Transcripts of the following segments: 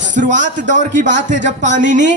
शुरुआत दौर की बात है जब पाणिनि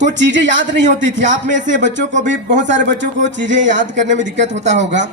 को चीज़ें याद नहीं होती थी। आप में से बच्चों को भी, बहुत सारे बच्चों को चीज़ें याद करने में दिक्कत होता होगा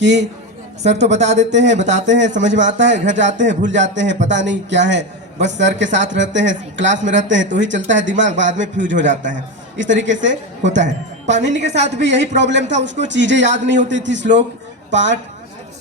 कि सर तो बता देते हैं, बताते हैं, समझ में आता है, घर जाते हैं भूल जाते हैं, पता नहीं क्या है, बस सर के साथ रहते हैं, क्लास में रहते हैं तो ही चलता है दिमाग, बाद में फ्यूज हो जाता है। इस तरीके से होता है। पाणिनि के साथ भी यही प्रॉब्लम था, उसको चीज़ें याद नहीं होती थी, श्लोक पाठ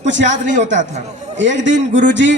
कुछ याद नहीं होता था। एक दिन गुरुजी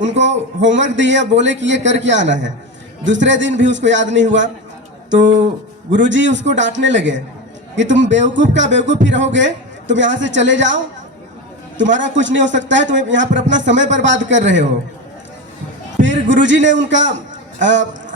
उनको होमवर्क दिए, बोले कि ये करके आना है। दूसरे दिन भी उसको याद नहीं हुआ तो गुरुजी उसको डांटने लगे कि तुम बेवकूफ़ का बेवकूफ़ ही रहोगे, तुम यहाँ से चले जाओ, तुम्हारा कुछ नहीं हो सकता है, तुम यहाँ पर अपना समय बर्बाद कर रहे हो। फिर गुरुजी ने उनका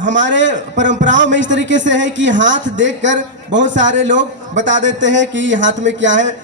हमारे परंपराओं में इस तरीके से है कि हाथ देखकर बहुत सारे लोग बता देते हैं कि हाथ में क्या है,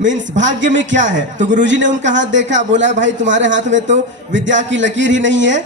मीन्स भाग्य में क्या है। तो गुरुजी ने उनका हाथ देखा, बोला भाई तुम्हारे हाथ में तो विद्या की लकीर ही नहीं है,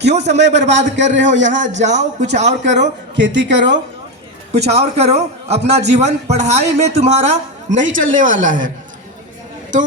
क्यों समय बर्बाद कर रहे हो, यहाँ जाओ कुछ और करो, खेती करो, कुछ और करो, अपना जीवन पढ़ाई में तुम्हारा नहीं चलने वाला है। तो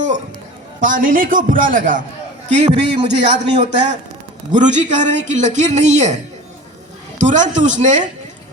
पाणिनि को बुरा लगा कि भी मुझे याद नहीं होता है, गुरुजी कह रहे हैं कि लकीर नहीं है। तुरंत उसने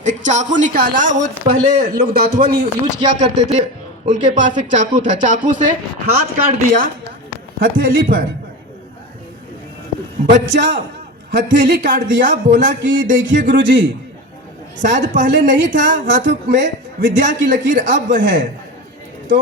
एक चाकू निकाला, वो पहले लोग दातुन यूज किया करते थे, उनके पास एक चाकू था, चाकू से हाथ काट दिया हथेली पर। बच्चा हथेली काट दिया, बोला कि देखिए गुरुजी, शायद पहले नहीं था हाथों में विद्या की लकीर, अब है। तो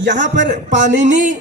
यहाँ पर पाणिनि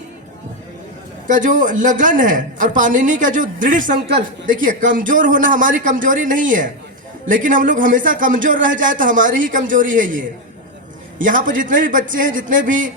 का जो लगन है और पाणिनि का जो दृढ़ संकल्प, देखिए कमजोर होना हमारी कमजोरी नहीं है, लेकिन हम लोग हमेशा कमजोर रह जाए तो हमारी ही कमजोरी है ये। यहाँ पर जितने भी बच्चे हैं, जितने भी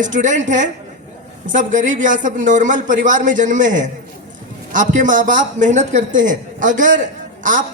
स्टूडेंट हैं, सब गरीब या सब नॉर्मल परिवार में जन्मे हैं। आपके माँ बाप मेहनत करते हैं, अगर आप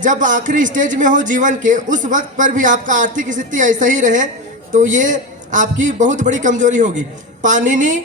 जब आखिरी स्टेज में हो जीवन के, उस वक्त पर भी आपका आर्थिक स्थिति ऐसा ही रहे तो ये आपकी बहुत बड़ी कमजोरी होगी। पाणिनि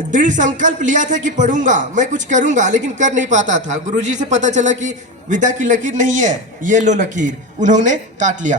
दृढ़ संकल्प लिया था कि पढ़ूंगा, मैं कुछ करूंगा, लेकिन कर नहीं पाता था। गुरुजी से पता चला कि विद्या की लकीर नहीं है, ये लो लकीर, उन्होंने काट लिया।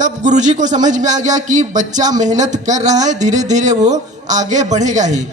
तब गुरुजी को समझ में आ गया कि बच्चा मेहनत कर रहा है, धीरे धीरे वो आगे बढ़ेगा ही।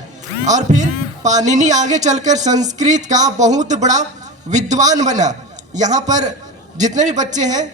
और फिर पाणिनि आगे चलकर संस्कृत का बहुत बड़ा विद्वान बना। यहाँ पर जितने भी बच्चे हैं,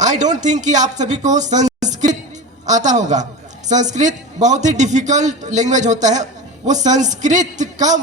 आई डोंट थिंक कि आप सभी को संस्कृत आता होगा। संस्कृत बहुत ही डिफिकल्ट लैंग्वेज होता है, वो संस्कृत का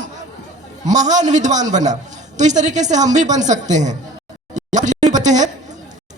महान विद्वान बना। तो इस तरीके से हम भी बन सकते हैं। यहाँ पर जितने भी बच्चे हैं,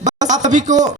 बस आप सभी को